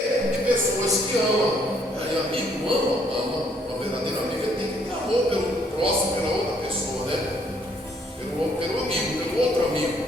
de pessoas que amam. E amigo ama. Uma verdadeira amiga tem que ter amor pelo próximo, pela outra pessoa, né? Pelo amigo, pelo outro amigo,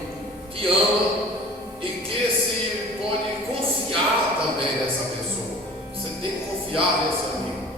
que ama e que se pode confiar também nessa pessoa. Você tem que confiar nesse amigo.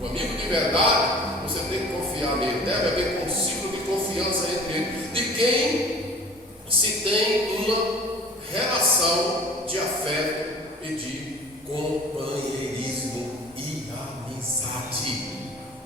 O amigo de verdade, você tem que confiar nele. Deve haver um ciclo de confiança entre ele, de quem se tem uma relação de afeto e de companheirismo e amizade.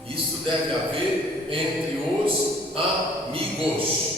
Isso deve haver entre os amigos,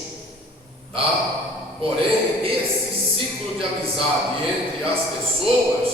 tá? Porém, esse ciclo de amizade entre as pessoas,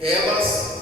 elas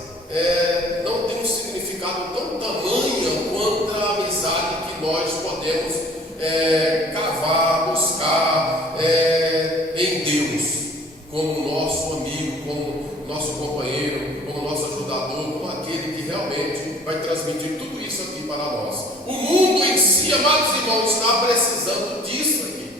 não tem um significado tão tamanho quanto a amizade que nós podemos cavar, buscar em Deus, como nosso amigo, como nosso companheiro, como nosso ajudador, como aquele que realmente vai transmitir tudo isso aqui para nós. O mundo em si, amados irmãos, está precisando disso aqui,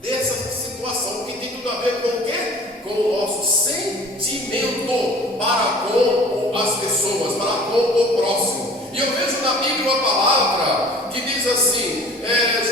dessa situação que tem tudo a ver com o quê? Com o nosso sentimento para com as pessoas, para com o próximo. E eu vejo na Bíblia uma palavra que diz assim,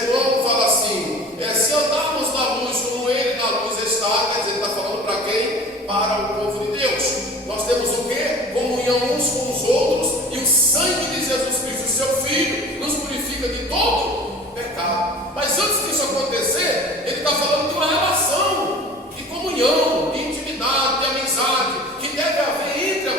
João fala assim, se andarmos na luz como ele na luz está, quer dizer, ele está falando para quem? Para o povo de Deus. Nós temos o quê? Comunhão uns com os outros, e o sangue de Jesus Cristo, seu Filho, nos purifica de todo pecado. Mas antes disso acontecer, ele está falando de uma relação de comunhão, de intimidade, de amizade, que deve haver entre a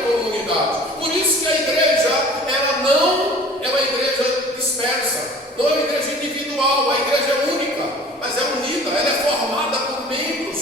comunidade. Por isso que a igreja, ela não é uma igreja dispersa, não é uma igreja individual, a igreja é única, mas é unida, ela é formada por membros,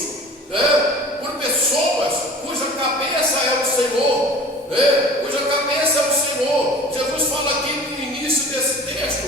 né? Por pessoas cuja cabeça é o Senhor, né? Cuja cabeça é o Senhor. Jesus fala aqui no início desse texto,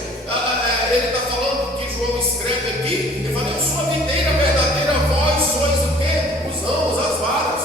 ele está falando que João escreve aqui, ele fala, eu sou a videira verdadeira, vós sois o quê? Os ramos, as varas.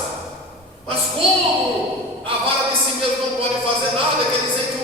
Mas como a vara de si mesmo não pode fazer nada, quer dizer que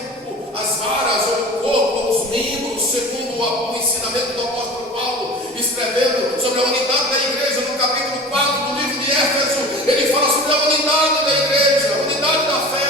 as varas, ou o corpo, ou os membros, segundo o ensinamento do apóstolo Paulo, escrevendo sobre a unidade da igreja, no capítulo 4 do livro de Éfeso, ele fala sobre a unidade da igreja, a unidade da fé.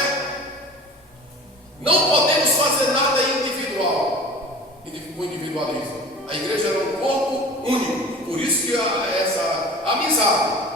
Não podemos fazer nada individual, com individualismo. A igreja é um corpo único, por isso que essa amizade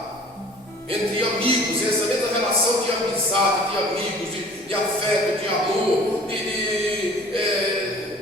entre amigos, essa mesma relação de amizade, de amigos, de afeto, de amor,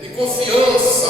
de confiança,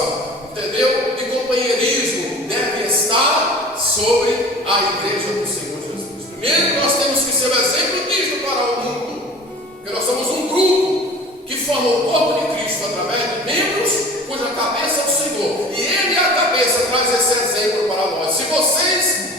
entendeu? De companheirismo, deve estar sobre a igreja do Senhor Jesus. Primeiro, nós temos que ser o exemplo disso para o mundo, porque nós somos um grupo que forma o corpo de Cristo através de membros cuja cabeça é o Senhor, e Ele é a cabeça, traz esse exemplo para nós. Se vocês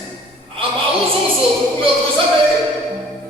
amar uns aos outros como eu vos amei,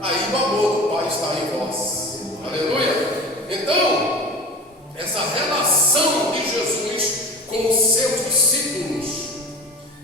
aí o amor do Pai está em vós. Aleluia! Então, essa relação de Jesus com os seus discípulos,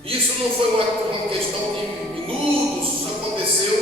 isso não foi uma questão de minutos, isso aconteceu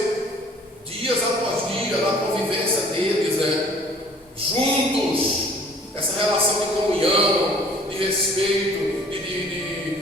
dias após dia, na convivência deles, né? Juntos, essa relação de comunhão, de respeito,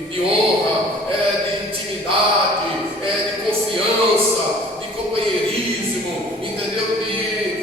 de honra, de intimidade, de confiança, de companheirismo, entendeu? De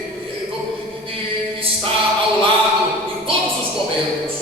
estar ao lado em todos os momentos.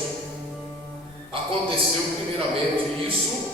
Aconteceu primeiramente isso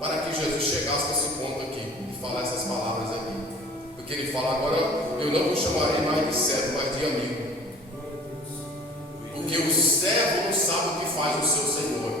para que Jesus chegasse nesse ponto aqui e falar essas palavras aqui, porque ele fala agora, eu não vos chamarei mais de servo, mas de amigo, porque o servo não sabe o que faz o seu senhor.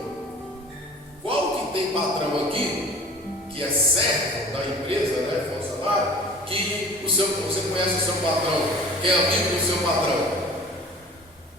Qual que tem patrão aqui, que é servo da empresa, né, funcionário, que você conhece o seu patrão, que é amigo do seu patrão,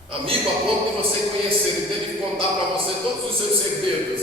amigo a ponto de você conhecer e dele contar para você todos os seus segredos.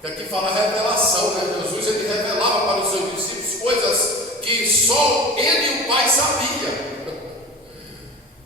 Que aqui fala revelação, né? Jesus, ele revelava para os seus discípulos coisas que só ele e o Pai sabiam.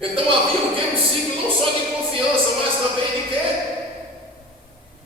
Então havia o que? Um ciclo não só de confiança, mas também de quê?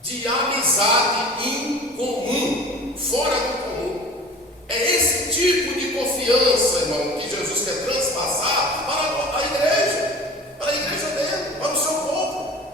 De amizade em comum, fora do comum. É esse tipo de confiança, irmão, que Jesus quer transpassar para a igreja dele, para o seu povo.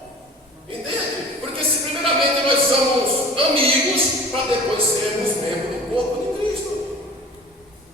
Entende? Porque se primeiramente nós somos amigos, para depois sermos membros do corpo de Cristo.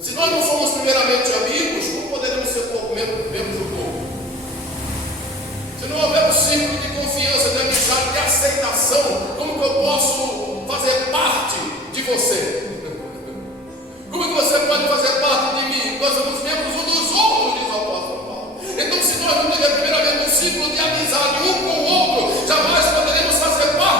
Se nós não somos primeiramente amigos,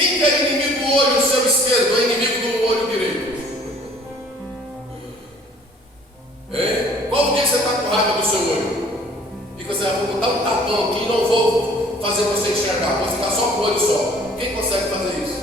Quem que é inimigo do olho seu esquerdo é inimigo do olho direito? Qual dia que você está com raiva do seu olho? E que você vai dar um tapão aqui e não vou fazer você enxergar, vou ficar só com o olho só. Quem consegue fazer isso?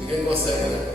Ninguém consegue, né?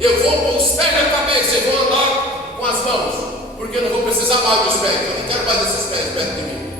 Eu vou pôr os pés na cabeça, eu vou andar com as mãos, porque eu não vou precisar mais dos pés, eu não quero mais esses pés perto de mim.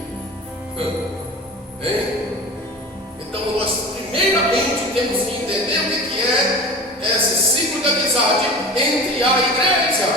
Então nós primeiramente temos que entender o que é esse ciclo de amizade entre a igreja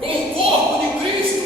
como corpo de Cristo.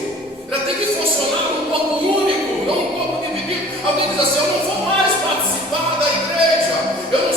Ela tem que funcionar num corpo único, não um corpo dividido. Alguém diz assim: eu não vou mais participar da igreja, eu não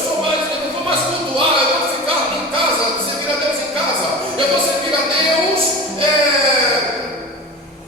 vou mais cultuar, eu vou ficar em casa, servir a Deus em casa, eu vou servir a Deus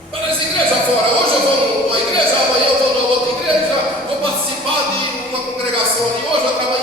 para as igrejas fora. Hoje eu vou numa igreja, amanhã eu vou numa outra igreja, vou participar de uma congregação ali hoje, outra amanhã.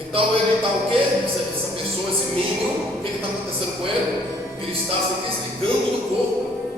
Então ele está o quê? Essa pessoa, esse membro, o que está acontecendo com ele? Ele está se desligando do corpo.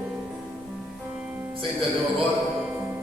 Você entendeu agora?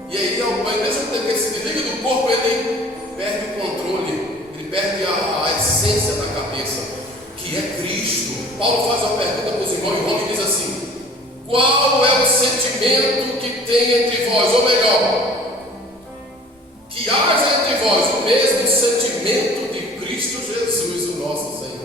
E aí, ao mesmo tempo que ele se desliga do corpo, ele perde o controle, ele perde a essência da cabeça, que é Cristo. Paulo faz uma pergunta para os irmãos em Roma e diz assim: qual é o sentimento que tem entre vós? Ou melhor, que haja entre vós o mesmo sentimento de Cristo Jesus, o nosso Senhor.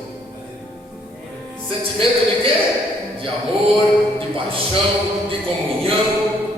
Sentimento de quê? De amor, de paixão, de comunhão,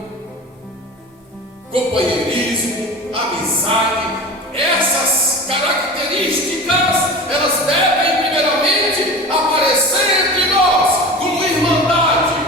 companheirismo, amizade. Essas características, elas devem primeiramente aparecer entre nós como irmandade.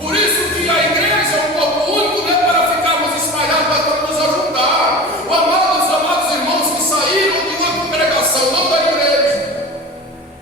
Por isso que a igreja é um corpo único, não é para ficarmos espalhados, mas para nos ajudar. Os amados irmãos que saíram de uma congregação, não da igreja.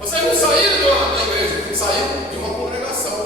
Vocês não saíram da igreja, saíram de uma congregação.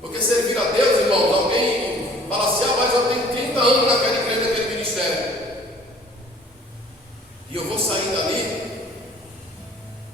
Porque servir a Deus, irmãos, alguém fala assim: mas eu tenho 30 anos naquela igreja, naquele ministério, e eu vou sair dali,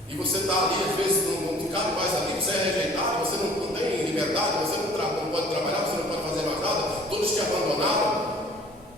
e você está ali, às vezes não cabe mais ali, você é rejeitado, você não tem liberdade, você não pode trabalhar, você não pode fazer mais nada, todos te abandonaram.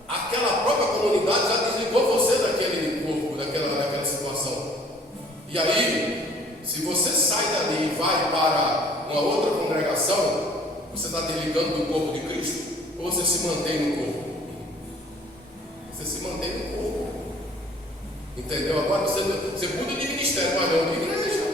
Aquela própria comunidade já desligou você daquele corpo, daquela situação. E aí, se você sai dali e vai para uma outra congregação, você está desligando do corpo de Cristo, ou você se mantém no corpo? Você se mantém no corpo. Entendeu? Agora você muda de ministério, mas não de igreja.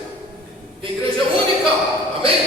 Porque a igreja é única. Amém?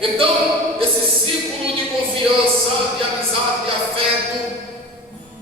Então, esse ciclo de confiança, de amizade, de afeto,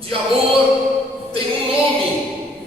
de amor, tem um nome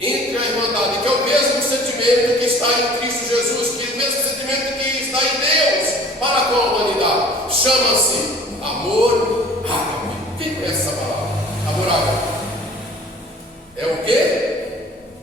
entre a irmandade, que é o mesmo sentimento que está em Cristo Jesus, que é o mesmo sentimento que está em Deus para com a humanidade. Chama-se amor ágape. Quem conhece essa palavra? Amor ágape. É o quê?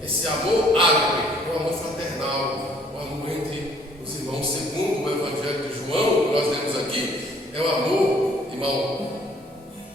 Esse amor ágape, o amor fraternal, o amor entre os irmãos, segundo o Evangelho de João, que nós temos aqui, é o amor, irmão,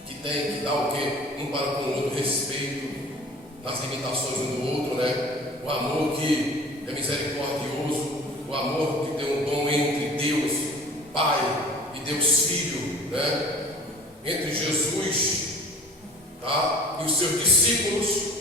que tem que dar o quê? Um para com o outro, respeito nas limitações um do outro, né? O amor que é misericordioso, o amor que tem um dom entre Deus Pai e Deus Filho, né? Entre Jesus, tá? E os seus discípulos.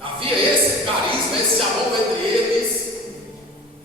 Havia esse carisma, esse amor entre eles.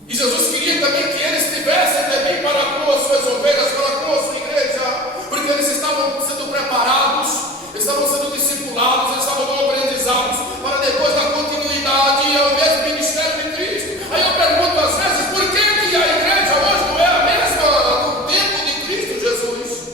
E Jesus queria também que eles tivessem também para com as suas ovelhas, para com a sua igreja, porque eles estavam sendo preparados, estavam sendo discipulados, estavam aprendizados para depois da continuidade ao mesmo ministério de Cristo. Aí eu pergunto às vezes: por que a igreja hoje não é a mesma do tempo de Cristo Jesus?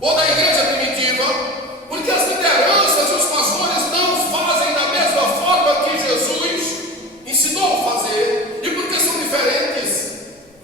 Ou da igreja primitiva? Porque as lideranças e os pastores não fazem da mesma forma que Jesus ensinou a fazer. E porque são diferentes?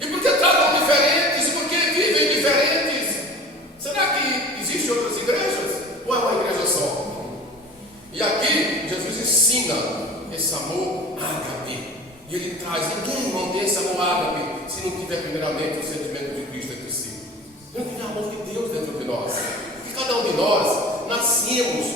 E porque tratam diferentes? E porque vivem diferentes? Será que existem outras igrejas? Ou é uma igreja só? E aqui Jesus ensina esse amor ágape. E ele traz: ninguém, irmão, tem esse amor ágape se não tiver primeiramente o sentimento de Cristo entre si. Não tiver amor de Deus dentro de nós. Porque cada um de nós nascemos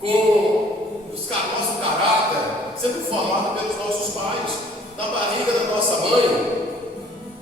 com o nosso caráter sendo formado pelos nossos pais. Na barriga da nossa mãe,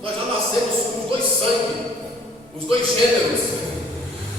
nós já nascemos com os dois sangues, os dois gêneros,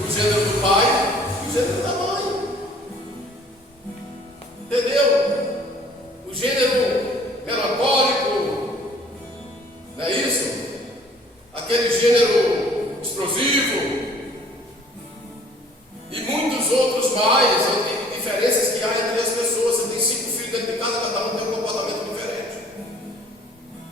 o gênero do pai e o gênero da mãe. Entendeu?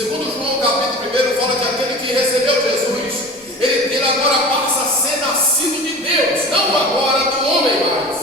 Segundo João capítulo 1 fala que aquele que recebeu Jesus, ele agora passa a ser nascido de Deus, não agora do homem mais.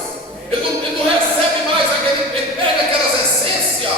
Ele não recebe mais ele pega aquelas essências,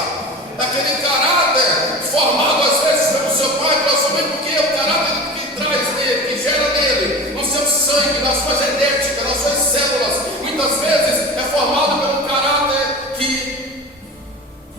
daquele caráter formado às vezes pelo seu pai, pela sua mãe, porque é o caráter que traz nele, que gera nele, no seu sangue, na sua genética, nas suas células. Muitas vezes é formado pelo caráter que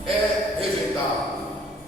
é rejeitado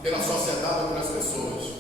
pela sociedade ou pelas pessoas.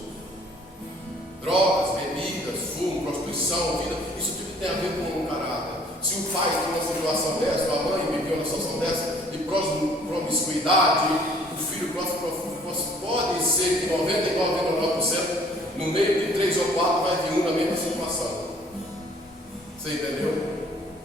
Drogas, bebidas, fumo, prostituição, vida, isso tudo tem a ver com o caráter. Se o pai tem uma situação dessa, a mãe viveu uma situação dessa, de promiscuidade, o filho pode ser que 99,9% no meio de 3 ou 4 vai vir um na mesma situação. Você entendeu?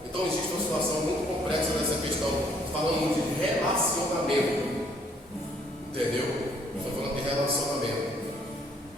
Então existe uma situação muito complexa nessa questão, falando de relacionamento. Entendeu? Estou falando de relacionamento.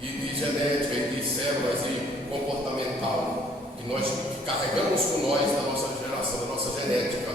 E de genética, e de células, e comportamental, que nós carregamos com nós da nossa geração, da nossa genética.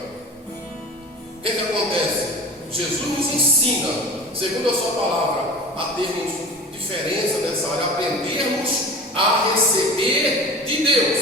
O que acontece? Jesus nos ensina, segundo a sua palavra, a termos diferença nessa área, aprendermos a receber de Deus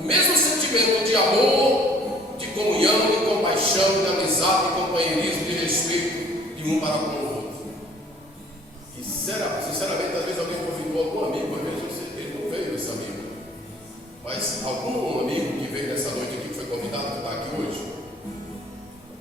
o mesmo sentimento de amor, de comunhão, de compaixão, de amizade, de companheirismo, de respeito, de um para com o outro. E sinceramente, às vezes alguém convidou algum amigo, às vezes ele não veio esse amigo, mas algum amigo que veio nessa noite aqui, que foi convidado, que está aqui hoje,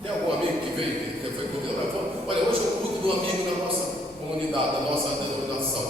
tem algum amigo que veio, que foi convidado? Olha, hoje eu cuido do amigo da nossa comunidade, da nossa denominação.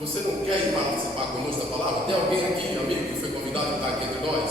Você não quer ir participar conosco da palavra? Tem alguém aqui, amigo, que foi convidado, que está aqui entre nós?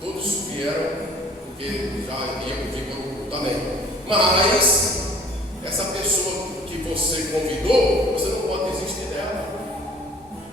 Todos vieram, porque já iam vir também. Mas essa pessoa que você convidou, você não pode desistir dela.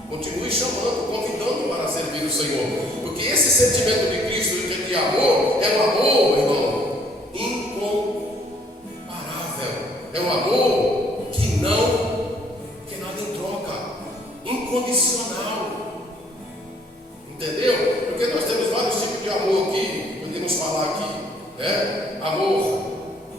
Continue chamando, convidando para servir o Senhor, porque esse sentimento de Cristo, de amor, é um amor, irmão, incomparável. É um amor que nada em troca, incondicional. Entendeu? Porque nós temos vários tipos de amor aqui, podemos falar aqui, né? Amor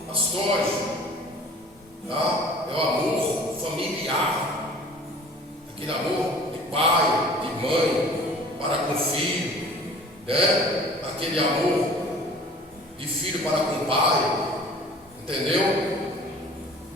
pastório, tá? É o amor familiar, aquele amor de pai, de mãe para com filho, né? Aquele amor de filho para com pai, entendeu?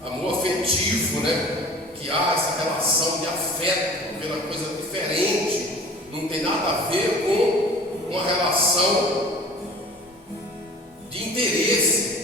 Amor afetivo, né? Que há essa relação de afeto, pela coisa diferente, não tem nada a ver com uma relação de interesse.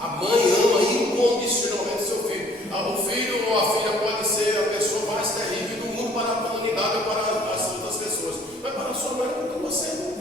A mãe ama incondicionalmente seu filho. O filho ou a filha pode ser a pessoa mais terrível do mundo para a comunidade ou para as outras pessoas, mas para a sua mãe, porque você é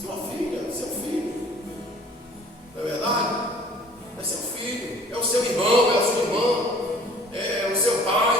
sua filha, seu filho. Não é verdade? É seu filho, é o seu irmão, é a sua irmã, é o seu pai.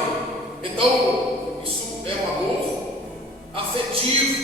Então, isso é um amor afetivo,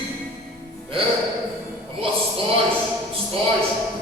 né? Amor estógico,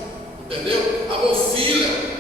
entendeu? Amor filha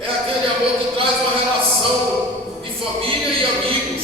é aquele amor que traz uma relação de família e amigos.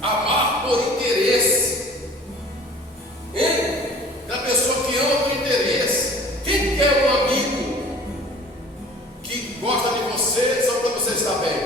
Amar por interesse, hein? Da pessoa que ama por interesse. Quem quer um amigo que gosta de você só para você estar bem?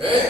Hein?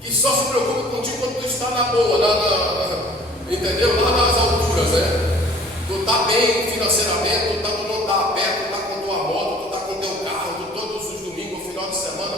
Que só se preocupa contigo quando tu está na boa, entendeu? Lá nas alturas, né? Tu está bem financeiramente, tu não está a pé, tu está com tua moto, tu está com teu carro, tu todos os domingos, final de semana,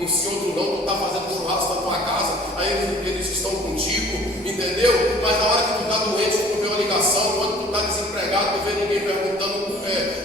um sim, outro não, tu está fazendo churrasco na tua casa, aí eles estão contigo, entendeu? Mas na hora que tu está doente, tu vê uma ligação, quando tu está desempregado, tu vê ninguém perguntando,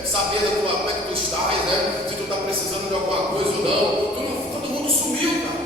saber da tua, como é que tu estás, né? Se tu está precisando de alguma coisa ou não, todo mundo sumiu, cara.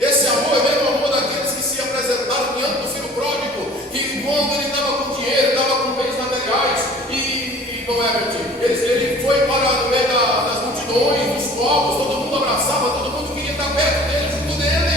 Esse amor é mesmo o amor daqueles que se apresentaram diante do filho pródigo, que quando ele estava com dinheiro, estava com bens materiais, e não é, meu tio, ele foi para no meio das multidões, dos povos, todo mundo abraçava, todo mundo queria estar perto dele, junto dele.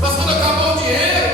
Mas quando acabou o dinheiro,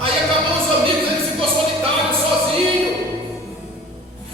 aí acabou os amigos, ele ficou solitário, sozinho.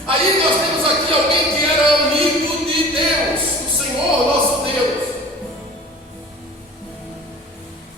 Aí nós temos aqui alguém que era amigo de Deus, o Senhor nosso Deus.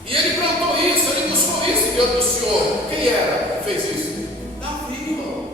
E ele plantou isso, ele buscou isso diante do Senhor. Quem era que fez isso? Davi, irmão.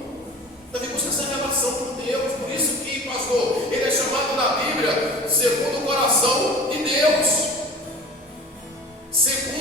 Davi busca essa relação com Deus. Por isso que, pastor, ele é chamado na Bíblia segundo o coração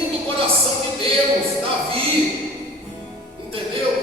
segundo o coração de Deus. Davi